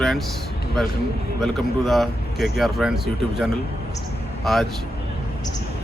Friends, welcome to the KKR friends YouTube channel. आज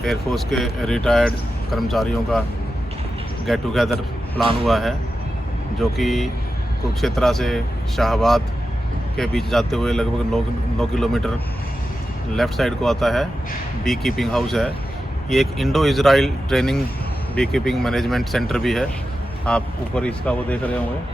air force के retired कर्मचारियों का गेट टुगेदर प्लान हुआ है, जो कि कुरुक्षेत्र से शाहबाद के बीच जाते हुए लगभग 9 किलोमीटर लेफ़्ट साइड को आता है। बी कीपिंग हाउस है। ये एक Indo Israel training bee keeping management centre भी है। आप ऊपर इसका वो देख रहे होंगे,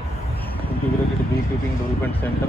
integrated bee keeping development centre,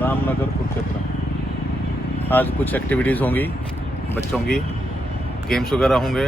Ramnagar, Kurukshetra. आज कुछ एक्टिविटीज़ होंगी, बच्चों की गेम्स वगैरह होंगे।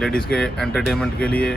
लेडीज़ के एंटरटेनमेंट के लिए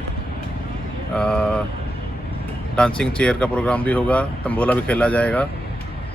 डांसिंग चेयर का प्रोग्राम भी होगा, तंबोला भी खेला जाएगा।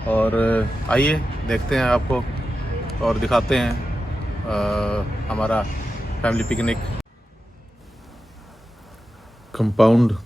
और आइए देखते हैं आपको और दिखाते हैं हमारा फैमिली पिकनिक। कंपाउंड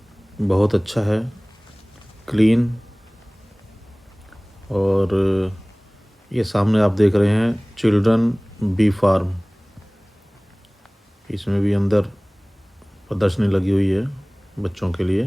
बहुत अच्छा है, क्लीन। और ये सामने आप देख रहे हैं चिल्ड्रन बी फार्म। इसमें भी अंदर प्रदर्शनी लगी हुई है बच्चों के लिए,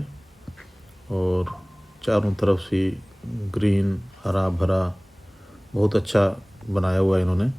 और चारों तरफ से ग्रीन, हरा भरा, बहुत अच्छा बनाया हुआ है इन्होंने।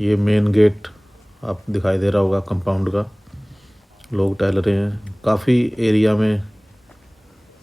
ये मेन गेट आप दिखाई दे रहा होगा कंपाउंड का। लोग टहल रहे हैं, काफ़ी एरिया में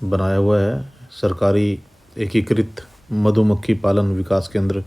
बनाया हुआ है। सरकारी एकीकृत मधुमक्खी पालन विकास केंद्र,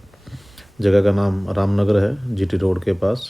जगह का नाम रामनगर है, GT रोड के पास।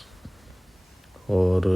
और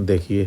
देखिए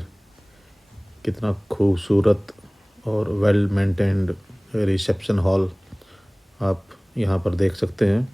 कितना खूबसूरत और वेल मेंटेन्ड रिसेप्शन हॉल आप यहाँ पर देख सकते हैं।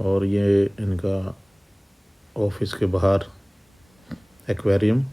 और ये इनका ऑफिस के बाहर एक्वेरियम,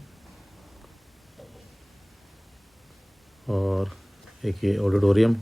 और एक ये ऑडिटोरियम,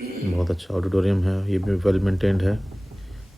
बहुत अच्छा ऑडिटोरियम है। ये भी वेल मेंटेन्ड है।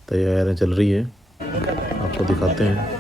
तैयारियां चल रही है, आपको दिखाते हैं।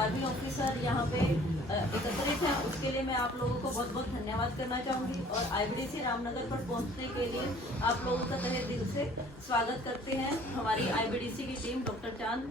आर्मी ऑफिसर यहाँ पे एकत्रित हैं, उसके लिए मैं आप लोगों को बहुत बहुत धन्यवाद करना चाहूँगी। और IBDC रामनगर पर पहुँचने के लिए आप लोगों का तहे दिल से स्वागत करते हैं। हमारी IBDC की टीम, डॉक्टर चांद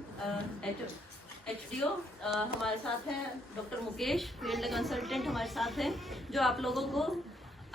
HDO हमारे साथ हैं, डॉक्टर मुकेश फील्ड कंसल्टेंट हमारे साथ हैं, जो आप लोगों को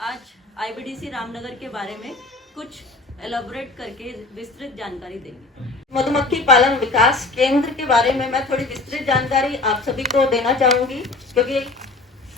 आज IBDC रामनगर के बारे में कुछ एलाबोरेट करके विस्तृत जानकारी देंगे। मधुमक्खी पालन विकास केंद्र के बारे में मैं थोड़ी विस्तृत जानकारी आप सभी को देना चाहूंगी, क्योंकि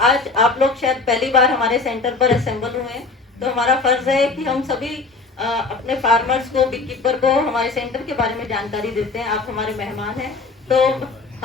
आज आप लोग शायद पहली बार हमारे सेंटर पर असेंबल हुए हैं। तो हमारा फर्ज है कि हम सभी अपने फार्मर्स को, बी कीपर को हमारे सेंटर के बारे में जानकारी देते हैं। आप हमारे मेहमान हैं, तो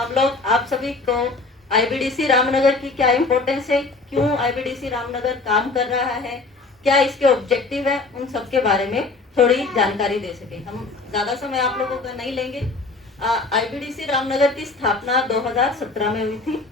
हम लोग आप सभी को IBDC रामनगर की क्या इम्पोर्टेंस है, क्यों IBDC रामनगर काम कर रहा है, क्या इसके ऑब्जेक्टिव है, उन सब के बारे में थोड़ी जानकारी दे सके। हम ज्यादा समय आप लोगों का नहीं लेंगे। IBDC रामनगर की स्थापना 2017 में हुई थी।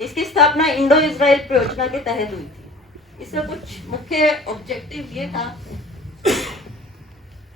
इसकी स्थापना इंडो इजराइल परियोजना के तहत हुई थी। इसका कुछ मुख्य ऑब्जेक्टिव ये था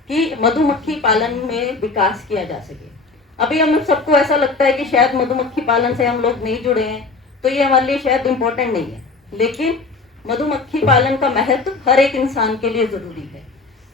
कि मधुमक्खी पालन में विकास किया जा सके। अभी हम सबको ऐसा लगता है कि शायद मधुमक्खी पालन से हम लोग नहीं जुड़े हैं, तो ये हमारे लिए शायद इम्पोर्टेंट नहीं है, लेकिन मधुमक्खी पालन का महत्व हर एक इंसान के लिए जरूरी है।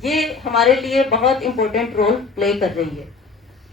ये हमारे लिए बहुत इम्पोर्टेंट रोल प्ले कर रही है।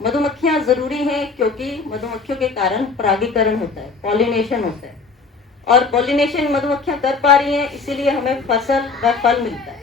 मधुमक्खियां जरूरी हैं क्योंकि मधुमक्खियों के कारण परागीकरण होता है, पॉलिनेशन होता है, और पॉलिनेशन मधुमक्खियां कर पा रही हैं, इसीलिए हमें फसल व फल मिलता है।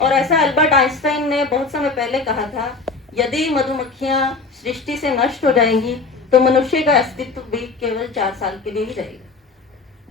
और ऐसा अल्बर्ट आइंस्टाइन ने बहुत समय पहले कहा था, यदि मधुमक्खियां सृष्टि से नष्ट हो जाएंगी तो मनुष्य का अस्तित्व भी केवल 4 साल के लिए ही रहेगा,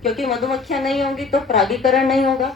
क्योंकि मधुमक्खियां नहीं होंगी तो परागीकरण नहीं होगा,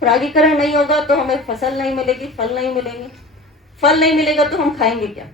परागीकरण नहीं होगा तो हमें फसल नहीं मिलेगी, फल नहीं मिलेंगे, फल नहीं मिलेगा तो हम खाएंगे क्या।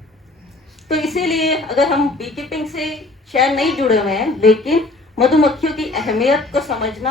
तो इसीलिए अगर हम बी कीपिंग से शायद नहीं जुड़े हुए हैं, लेकिन मधुमक्खियों की अहमियत को समझना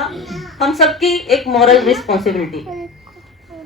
हम सबकी एक मॉरल रिस्पॉन्सिबिलिटी है।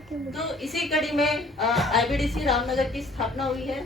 तो इसी कड़ी में IBDC रामनगर की स्थापना हुई है।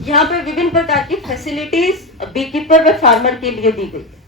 यहाँ पे विभिन्न प्रकार की फैसिलिटीज बी कीपर व फार्मर के लिए दी गई है।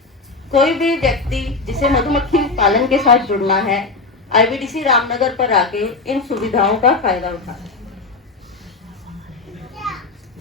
कोई भी व्यक्ति जिसे मधुमक्खी पालन के साथ जुड़ना है, आईबीडीसी रामनगर पर आके इन सुविधाओं का फायदा उठाना है।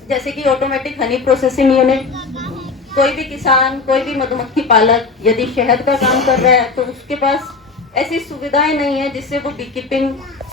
जैसे कि ऑटोमेटिक हनी प्रोसेसिंग यूनिट, कोई भी किसान, कोई भी मधुमक्खी पालक यदि शहद का काम कर रहा है तो उसके पास ऐसी सुविधाएं नहीं है जिससे वो बी कीपिंग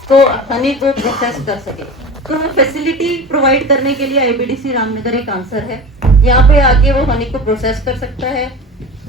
को, हनी को प्रोसेस कर सके। तो वो फैसिलिटी प्रोवाइड करने के लिए आईबीडीसी रामनगर एक आंसर है। यहाँ पे आके वो हनी को प्रोसेस कर सकता है,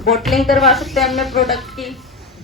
बॉटलिंग करवा सकते हैं अपने प्रोडक्ट की।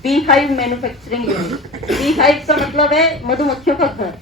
Bee hive manufacturing unit, bee hive का मतलब है मधुमक्खियों का घर।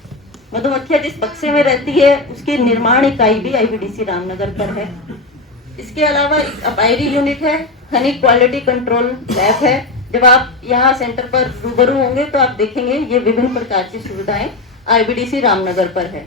मधुमक्खियां जिस बक्से में रहती है उसकी निर्माण इकाई भी आईबीडीसी रामनगर पर है। इसके अलावा एक अपायरी यूनिट है, हनी क्वालिटी कंट्रोल लैब है। जब आप यहाँ सेंटर पर रूबरू होंगे तो आप देखेंगे ये विभिन्न प्रकार की सुविधाएं आईबीडीसी रामनगर पर है।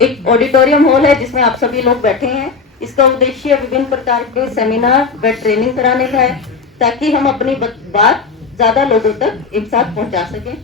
एक ऑडिटोरियम हॉल है जिसमें आप सभी लोग बैठे हैं। इसका उद्देश्य विभिन्न प्रकार के सेमिनार व ट्रेनिंग कराने का है ताकि हम अपनी बात ज्यादा लोगों तक एक साथ पहुंचा सकें।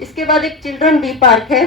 इसके बाद एक चिल्ड्रन बी पार्क है।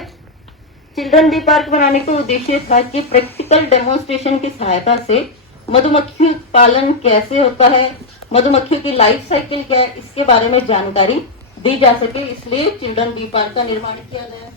चिल्ड्रन बी पार्क बनाने का उद्देश्य था कि प्रैक्टिकल डेमोन्स्ट्रेशन की सहायता से मधुमक्खी पालन कैसे होता है, मधुमक्खियों की लाइफ साइकिल क्या है, इसके बारे में जानकारी दी जा सके, इसलिए चिल्ड्रन बी पार्क का निर्माण किया गया।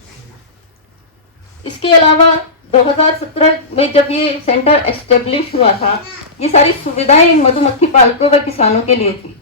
इसके अलावा 2017 में जब ये सेंटर एस्टेब्लिश हुआ था, ये सारी सुविधाएं मधुमक्खी पालकों व किसानों के लिए थी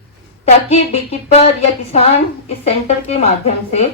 ताकि बी कीपर या किसान इस सेंटर के माध्यम से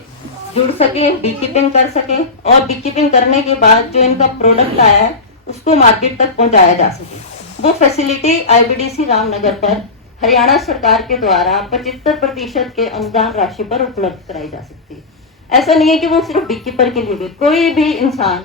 जुड़ सके, बी कीपिंग कर सके और बी कीपिंग करने के बाद जो इनका प्रोडक्ट आया है उसको मार्केट तक पहुंचाया जा सके। वो फैसिलिटी आईबीडीसी रामनगर पर हरियाणा सरकार के द्वारा 75% के अनुदान राशि पर उपलब्ध कराई जा सकती है। ऐसा नहीं है कि वो सिर्फ बी कीपर के लिए भी, कोई भी इंसान,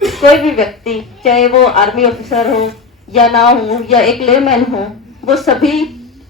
कोई भी व्यक्ति, चाहे वो आर्मी ऑफिसर हो या ना हो या एक लेमैन हो, वो सभी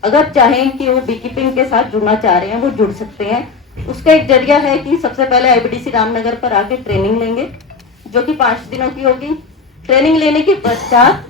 अगर चाहें कि वो बी कीपिंग के साथ जुड़ना चाह रहे हैं वो जुड़ सकते हैं। उसका एक जरिया है कि सबसे पहले आईबीडीसी रामनगर पर आके ट्रेनिंग लेंगे जो कि 5 दिनों की होगी। ट्रेनिंग लेने के पश्चात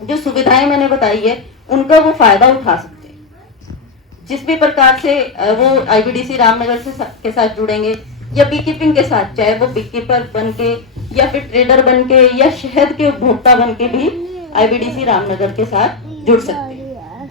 जो सुविधाएं मैंने बताई है उनका वो फायदा उठा सकते हैं। जिस भी प्रकार से वो आईबीडीसी रामनगर के साथ जुड़ेंगे या बी कीपिंग के साथ, चाहे वो बी कीपर बन के या फिर ट्रेडर बन के या शहद के उपभोक्ता बन के भी आईबीडीसी रामनगर के साथ जुड़ सकते हैं।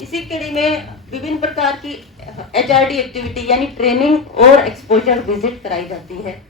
इसी कड़ी में विभिन्न प्रकार की एचआरडी एक्टिविटी यानी ट्रेनिंग और एक्सपोजर विजिट कराई जाती है।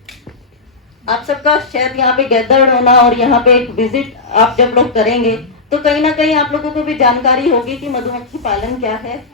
आप सबका शायद यहाँ पे गैदर्ड होना और यहाँ पे एक विजिट आप जब लोग करेंगे तो कहीं ना कहीं आप लोगों को भी जानकारी होगी कि मधुमक्खी पालन क्या है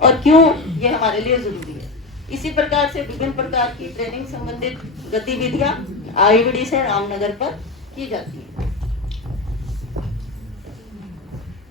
और क्यों ये हमारे लिए जरूरी है। इसी प्रकार से विभिन्न प्रकार की ट्रेनिंग संबंधित गतिविधियां आईबीडीसी रामनगर पर की जाती है।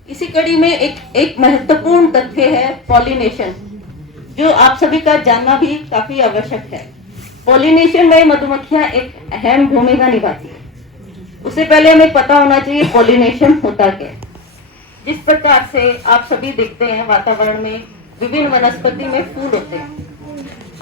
इसी कड़ी में एक महत्वपूर्ण तथ्य है पॉलिनेशन, जो आप सभी का जानना भी काफी आवश्यक है। पॉलिनेशन में मधुमक्खियां एक अहम भूमिका निभाती है। उससे पहले हमें पता होना चाहिए पॉलिनेशन होता क्या है। जिस प्रकार से आप सभी देखते हैं वातावरण में विभिन्न वनस्पति में फूल होते हैं,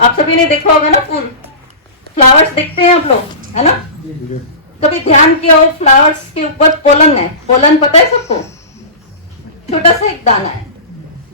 आप सभी ने देखा होगा ना, फूल, फ्लावर्स देखते हैं आप लोग, है ना? कभी ध्यान किया हो फ्लावर्स के ऊपर पोलन है, पोलन पता है सबको, छोटा सा एक दाना है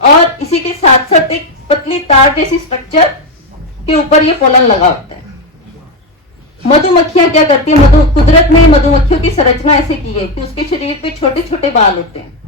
और इसी के साथ साथ एक पतली तार जैसी स्ट्रक्चर के ऊपर ये पोलन लगा होता है। मधुमक्खियां क्या करती है, कुदरत ने मधुमक्खियों की संरचना ऐसे की है कि उसके शरीर पे छोटे छोटे बाल होते हैं।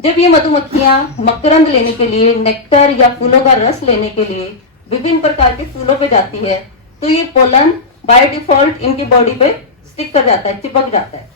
जब ये मधुमक्खियां मकरंद लेने के लिए, नेक्टर या फूलों का रस लेने के लिए विभिन्न प्रकार के फूलों पे जाती है तो ये पोलन बाय डिफॉल्ट इनकी बॉडी पे स्टिक कर जाता है, चिपक जाता है।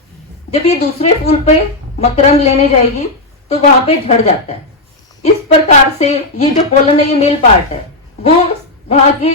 जब ये दूसरे फूल पे मकरंद लेने जाएगी तो वहां पे झड़ जाता है। इस प्रकार से ये जो पोलन है, ये मेल पार्ट है, वो वहां की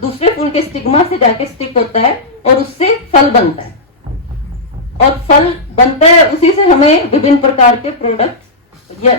दूसरे फूल के स्टिग्मा से जाके स्टिक होता है और उससे फल बनता है और फल बनता है, उसी से हमें विभिन्न प्रकार के प्रोडक्ट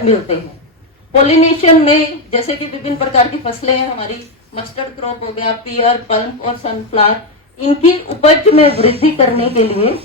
मिलते हैं। पॉलिनेशन में जैसे कि विभिन्न प्रकार की फसलें हैं, हमारी मस्टर्ड क्रॉप हो गया, पियर, पल्म और सनफ्लावर, इनकी उपज में वृद्धि करने के लिए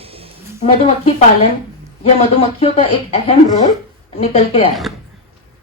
मधुमक्खी पालन या मधुमक्खियों का एक अहम रोल निकल के आया।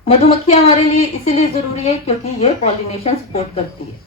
मधुमक्खियां हमारे लिए इसीलिए जरूरी है क्योंकि ये पॉलिनेशन सपोर्ट करती है।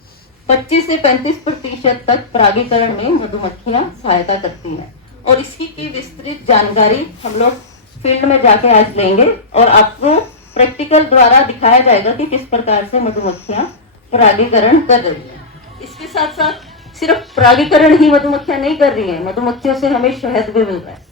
25 से 35% तक परागीकरण में मधुमक्खियां सहायता करती हैं और इसकी की विस्तृत जानकारी हम लोग फील्ड में जाके आज लेंगे और आपको प्रैक्टिकल द्वारा दिखाया जाएगा कि किस प्रकार से मधुमक्खियां परागीकरण कर रही है। इसके साथ साथ सिर्फ परागीकरण ही मधुमक्खियां नहीं कर रही है, मधुमक्खियों से हमें शहद भी मिल रहा है।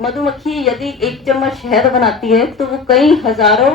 मधुमक्खी यदि 1 चम्मच शहद बनाती है तो वो कई हजारों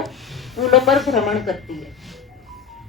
फूलों पर भ्रमण करती है,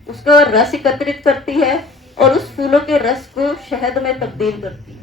उसका रस एकत्रित करती है और उस फूलों के रस को शहद में तब्दील करती है।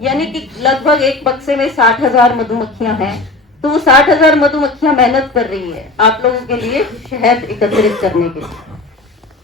यानी कि लगभग एक बक्से में 60,000 मधुमक्खियां हैं, तो वो 60,000 मधुमक्खियां मेहनत कर रही है आप लोगों के लिए शहद एकत्रित करने के लिए।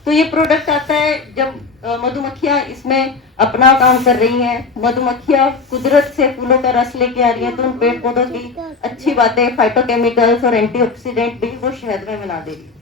तो ये प्रोडक्ट आता है जब मधुमक्खियां इसमें अपना काम कर रही हैं, मधुमक्खियां कुदरत से फूलों का रस लेके आ रही हैं, तो उन पेड़ पौधों की अच्छी बातें, फाइटोकेमिकल्स और एंटीऑक्सीडेंट भी वो शहद में मिला दे रही है।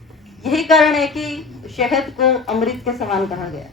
यही कारण है कि शहद को अमृत के समान कहा गया।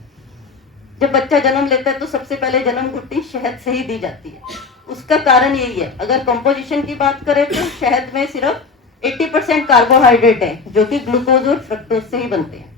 जब बच्चा जन्म लेता है तो सबसे पहले जन्म घुट्टी शहद से ही दी जाती है। उसका कारण यही है। अगर कंपोजिशन की बात करें तो शहद में सिर्फ 80% कार्बोहाइड्रेट है, जो कि ग्लूकोज और फ्रक्टोज से ही बनते हैं।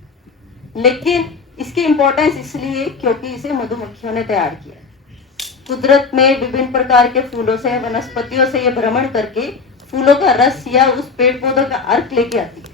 लेकिन इसकी इंपॉर्टेंस इसलिए क्योंकि इसे मधुमक्खियों ने तैयार किया है। कुदरत में विभिन्न प्रकार के फूलों से, वनस्पतियों से ये भ्रमण करके फूलों का रस या उस पेड़ पौधों का अर्क लेके आती है,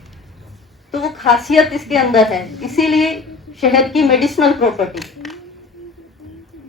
तो वो खासियत इसके अंदर है। इसीलिए शहद की मेडिसिनल प्रॉपर्टी।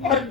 और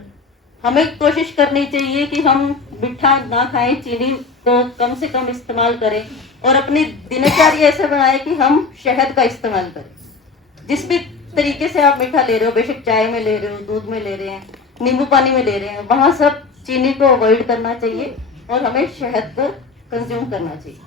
हमें कोशिश करनी चाहिए कि हम मीठा ना खाएं, चीनी को कम से कम इस्तेमाल करें और अपनी दिनचर्या ऐसे बनाए कि हम शहद का इस्तेमाल करें। जिस भी तरीके से आप मीठा ले रहे हो, बेशक चाय में ले रहे हो, दूध में ले रहे हैं, नींबू पानी में ले रहे हैं, वहां सब चीनी को अवॉइड करना चाहिए और हमें शहद को कंज्यूम करना चाहिए।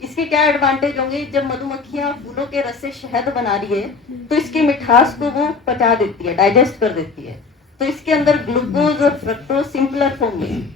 इसके क्या एडवांटेज होंगे? जब मधुमक्खियां फूलों के रस से शहद बना रही है तो इसकी मिठास को वो पचा देती है, डाइजेस्ट कर देती है। तो इसके अंदर ग्लूकोज और फ्रक्टोज सिंपलर फॉर्म में,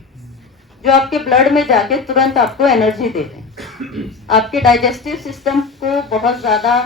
जो आपके ब्लड में जाके तुरंत आपको एनर्जी दे रहे हैं। आपके डाइजेस्टिव सिस्टम को बहुत ज्यादा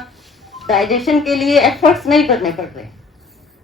डाइजेशन के लिए एफर्ट्स नहीं करने पड़ रहे,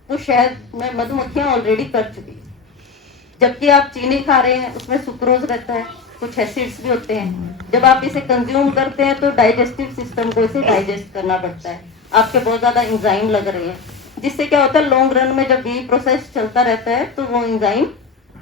तो शहद में मधुमक्खियां ऑलरेडी कर चुकी है। जबकि आप चीनी खा रहे हैं, उसमें सुक्रोज रहता है, कुछ एसिड्स भी होते हैं। जब आप इसे कंज्यूम करते हैं तो डाइजेस्टिव सिस्टम को इसे डाइजेस्ट करना पड़ता है, आपके बहुत ज्यादा एंजाइम लग रहे हैं, जिससे क्या होता है लॉन्ग रन में जब ये प्रोसेस चलता रहता है तो वो एंजाइम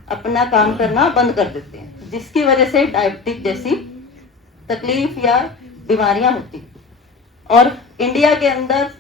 अपना काम करना बंद कर देते हैं, जिसकी वजह से डायबिटिक जैसी तकलीफ या बीमारियां होती हैं। और इंडिया के अंदर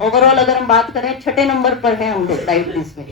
ओवरऑल अगर हम बात करें 6 नंबर पर है हम लोग डायबिटीज में।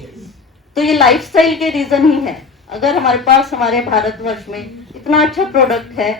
तो ये लाइफस्टाइल के रीजन ही है। अगर हमारे पास हमारे भारतवर्ष में इतना अच्छा प्रोडक्ट है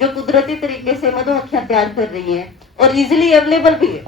जो कुदरती तरीके से मधुमक्खियां तैयार कर रही हैं और इजीली अवेलेबल भी है,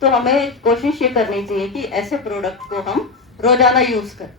तो हमें कोशिश ये करनी चाहिए कि ऐसे प्रोडक्ट को हम रोजाना यूज करें।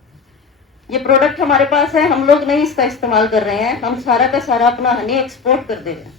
ये प्रोडक्ट हमारे पास है, हम लोग नहीं इसका इस्तेमाल कर रहे हैं, हम सारा का सारा अपना हनी एक्सपोर्ट कर दे रहे हैं,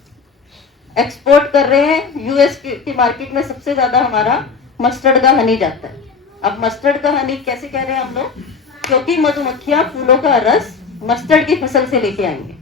एक्सपोर्ट कर रहे हैं। यूएस की मार्केट में सबसे ज्यादा हमारा मस्टर्ड का हनी जाता है। अब मस्टर्ड का हनी कैसे कह रहे हैं हम लोग? क्योंकि मधुमक्खियां फूलों का रस मस्टर्ड की फसल से लेके आएंगे।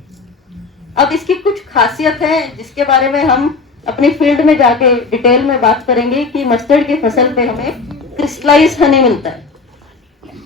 अब इसकी कुछ खासियत है जिसके बारे में हम अपनी फील्ड में जाके डिटेल में बात करेंगे कि मस्टर्ड की फसल पे हमें क्रिस्टलाइज हनी मिलता है।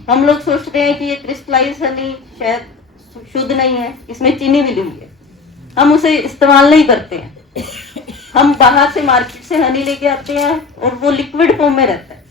हम लोग सोचते हैं कि ये क्रिस्टलाइज हनी शायद शुद्ध नहीं है, इसमें चीनी मिली हुई है, हम उसे इस्तेमाल नहीं करते हैं। हम बाहर से मार्केट से हनी लेके आते हैं और वो लिक्विड फॉर्म में रहता है,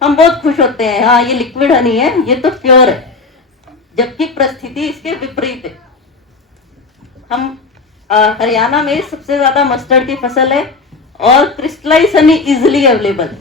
हम बहुत खुश होते हैं, हाँ ये लिक्विड हनी है, ये तो प्योर है, जबकि परिस्थिति इसके विपरीत है। हम हरियाणा में सबसे ज्यादा मस्टर्ड की फसल है और क्रिस्टलाइज हनी इजिली अवेलेबल है,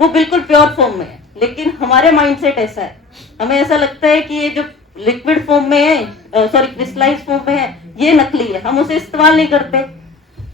वो बिल्कुल प्योर फॉर्म में है। लेकिन हमारे माइंडसेट ऐसा है, हमें ऐसा लगता है कि ये जो लिक्विड फॉर्म में है, सॉरी क्रिस्टलाइज फॉर्म में है, ये नकली है, हम उसे इस्तेमाल नहीं करते।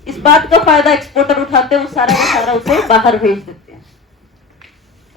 इस बात का फायदा एक्सपोर्टर उठाते हैं, वो सारा का सारा उसे बाहर भेज देते हैं।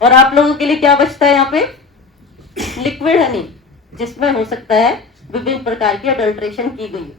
और आप लोगों के लिए क्या बचता है यहाँ पे? लिक्विड हनी, जिसमें हो सकता है विभिन्न प्रकार की अडल्ट्रेशन की गई।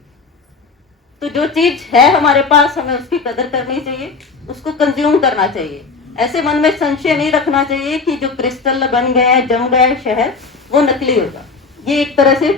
तो जो चीज है हमारे पास, हमें उसकी कदर करनी चाहिए, उसको कंज्यूम करना चाहिए। ऐसे मन में संशय नहीं रखना चाहिए कि जो क्रिस्टल बन गया है, जम गया है शहद, वो नकली होगा। ये एक तरह से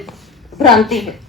भ्रांति है।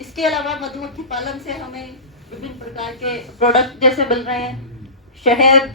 इसके अलावा मधुमक्खी पालन से हमें विभिन्न प्रकार के प्रोडक्ट जैसे मिल रहे हैं, शहद,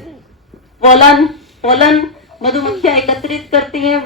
पोलन मधुमक्खियां एकत्रित करती हैं।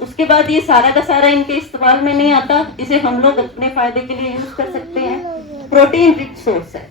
उसके बाद ये सारा का सारा इनके इस्तेमाल में नहीं आता, इसे हम लोग अपने फायदे के लिए यूज कर सकते हैं। प्रोटीन रिच सोर्स है,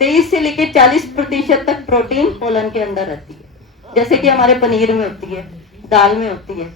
23 से लेकर 40% तक प्रोटीन पोलन के अंदर रहती है, जैसे कि हमारे पनीर में होती है, दाल में होती है।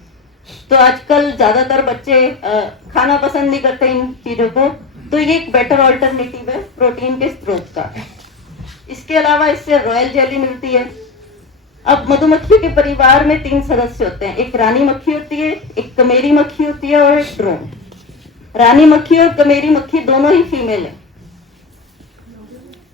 तो आजकल ज्यादातर बच्चे खाना पसंद नहीं करते इन चीजों को, तो ये एक बेटर ऑल्टरनेटिव है प्रोटीन के स्रोत का। इसके अलावा इससे रॉयल जेली मिलती है। अब मधुमक्खी के परिवार में 3 सदस्य होते हैं, एक रानी मक्खी होती है, एक कमेरी मक्खी होती है और एक ड्रोन। रानी मक्खी और कमेरी मक्खी दोनों ही फीमेल है,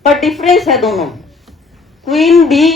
पर डिफरेंस है दोनों में। क्वीन बी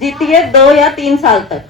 जीती है 2 या 3 साल तक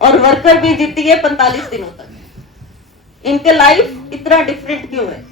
और वर्कर भी जीती है 45 दिनों तक। इनके लाइफ इतना डिफरेंट क्यों है?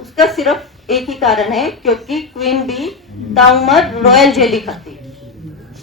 उसका सिर्फ एक ही कारण है, क्योंकि क्वीन बी ताउमर रॉयल जेली खाती है।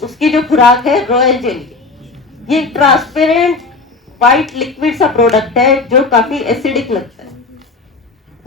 उसकी जो खुराक है रॉयल जेली। ये ट्रांसपेरेंट व्हाइट लिक्विड सा प्रोडक्ट है जो काफी एसिडिक लगता है,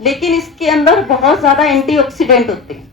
लेकिन इसके अंदर बहुत ज्यादा एंटीऑक्सीडेंट होते हैं।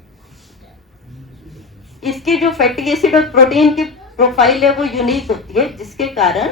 इसकी जो फैटी एसिड और प्रोटीन की प्रोफाइल है वो यूनिक होती है, जिसके कारण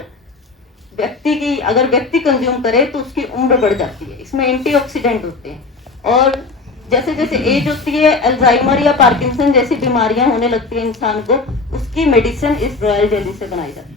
अगर व्यक्ति कंज्यूम करे तो उसकी उम्र बढ़ जाती है। इसमें एंटीऑक्सीडेंट होते हैं और जैसे जैसे एज होती है अल्जाइमर या पार्किंसन जैसी बीमारियां होने लगती है इंसान को, उसकी मेडिसिन इस रॉयल जेली से बनाई जाती है।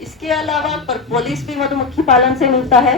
इसके अलावा परपोलिस भी मधुमक्खी पालन से मिलता है।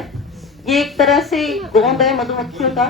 ये एक तरह से गोंद है मधुमक्खियों का,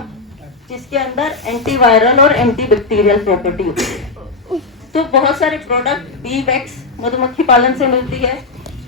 जिसके अंदर एंटीवायरल और एंटीबैक्टीरियल प्रॉपर्टी होती है। तो बहुत सारे प्रोडक्ट बी वैक्स मधुमक्खी पालन से मिलती है।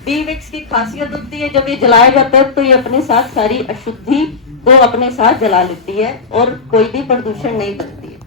बी वैक्स की खासियत होती है, जब ये जलाया जाता है तो ये अपने साथ सारी अशुद्धि को अपने साथ जला लेती है और कोई भी प्रदूषण नहीं करती है।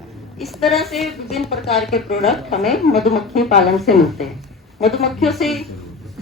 इस तरह से विभिन्न प्रकार के प्रोडक्ट हमें मधुमक्खी पालन से मिलते हैं। मधुमक्खियों से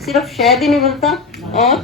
सिर्फ शहद ही नहीं मिलता और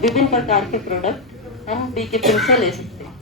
विभिन्न प्रकार के प्रोडक्ट हम बी कीपिंग से ले सकते हैं।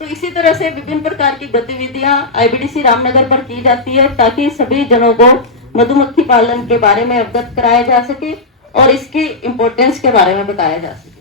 तो इसी तरह से विभिन्न प्रकार की गतिविधियां आईबीडीसी रामनगर पर की जाती है, ताकि सभी जनों को मधुमक्खी पालन के बारे में अवगत कराया जा सके और इसकी इम्पोर्टेंस के बारे में बताया जा सके।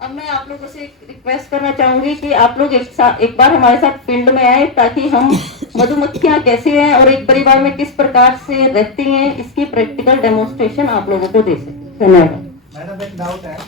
अब मैं आप लोगों से एक रिक्वेस्ट करना चाहूंगी कि आप लोग एक बार हमारे साथ फील्ड में आए, ताकि हम मधुमक्खियां कैसे हैं और एक परिवार में किस प्रकार से रहती हैं, इसकी प्रैक्टिकल डेमोन्स्ट्रेशन आप लोगों को दे सके। धन्यवाद। मैडम एक डाउट है,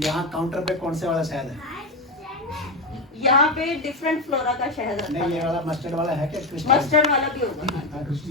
यहाँ काउंटर पे कौन से वाला शहद है? यहाँ पे डिफरेंट फ्लोरा का शहद रखा नहीं, ये है। वाला मस्टर्ड वाला है क्या? मस्टर्ड वाला भी होगा।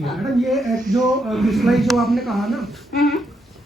मैडम ये जो क्रिस्टलाइज जो आपने कहा ना,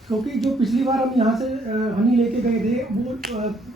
क्योंकि जो पिछली बार हम यहाँ से हनी लेके गए थे वो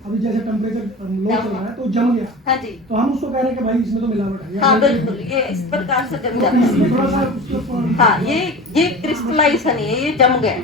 अभी जैसे टेम्परेचर लो चल रहा है तो जम गया। हाँ जी, तो हम उसको कह रहे हैं कि भाई इसमें तो मिलावट है। हाँ बिल्कुल, ये इस प्रकार से जम जाता इसमें है। थोड़ा सा उसको हाँ, ये क्रिस्टलाइज हनी है, ये जम गया।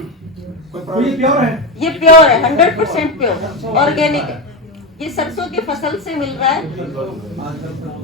तो ये प्योर है। ये प्योर है, 100% प्योर ऑर्गेनिक है। ये सरसों की फसल से मिल रहा है।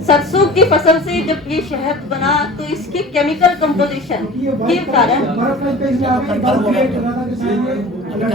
सरसों की फसल से जब ये शहद बना तो इसकी केमिकल कंपोजिशन के कारण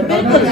बिल्कुल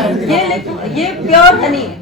ये प्योर हनी है।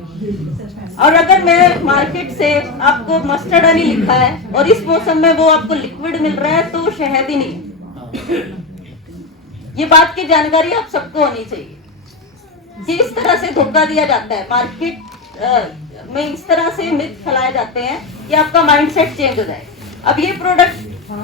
और अगर मैं मार्केट से आपको मस्टर्ड हनी लिखा है और इस मौसम में वो आपको लिक्विड मिल रहा है, तो वो शहद ही नहीं है। ये बात की जानकारी आप सबको होनी चाहिए कि इस तरह से धोखा दिया जाता है। मार्केट में इस तरह से मिथ फैलाए जाते हैं कि आपका माइंडसेट चेंज हो जाए। अब ये प्रोडक्ट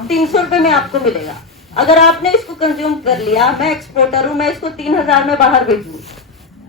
300 रुपए में आपको मिलेगा। अगर आपने इसको कंज्यूम कर लिया, मैं एक्सपोर्टर हूँ, मैं इसको 3000 में बाहर भेजूँ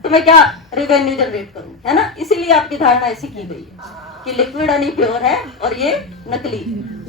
तो मैं क्या रेवेन्यू जनरेट करूँ, है ना? इसीलिए आपकी धारणा ऐसी की गई है कि लिक्विड हनी प्योर है और ये नकली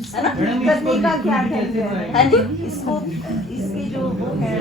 है ना? करने का क्या है? हाँ जी, इसको इसकी जो वो है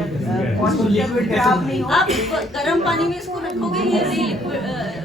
क्वांटिटी खराब नहीं हो, आप गर्म पानी में इसको रखोगे, ये भी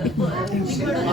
लिक्विड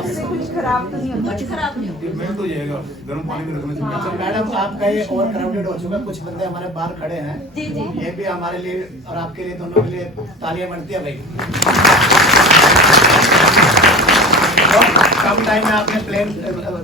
इससे कुछ खराब तो नहीं होता। कुछ खराब नहीं होगा। मेल्ट हो जाएगा गर्म पानी में रखने से। अच्छा मैडम, आपका ये ओवर क्राउडेड हो चुका है, कुछ बंदे हमारे बाहर खड़े हैं। जी जी, ये भी हमारे लिए और आपके लिए, दोनों के लिए तालियां बनती है भाई। और कम टाइम में आपने प्लेन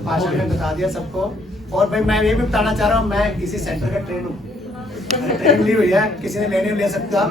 भाषण में बता दिया सबको। और भाई मैं ये भी बताना चाह रहा हूँ, मैं इसी सेंटर का ट्रेन हूँ, ट्रेन ली हुई है, किसी ने लेने ले सकता।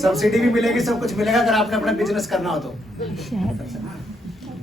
सब्सिडी भी मिलेगी, सब कुछ मिलेगा अगर आपने अपना बिजनेस करना हो तो।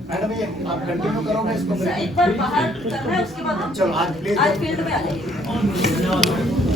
मैडम ये आप कंटिन्यू करोगे इसको? एक बार बाहर करना है, उसके बाद चलो आज प्लीज आज फील्ड में आ जाइए।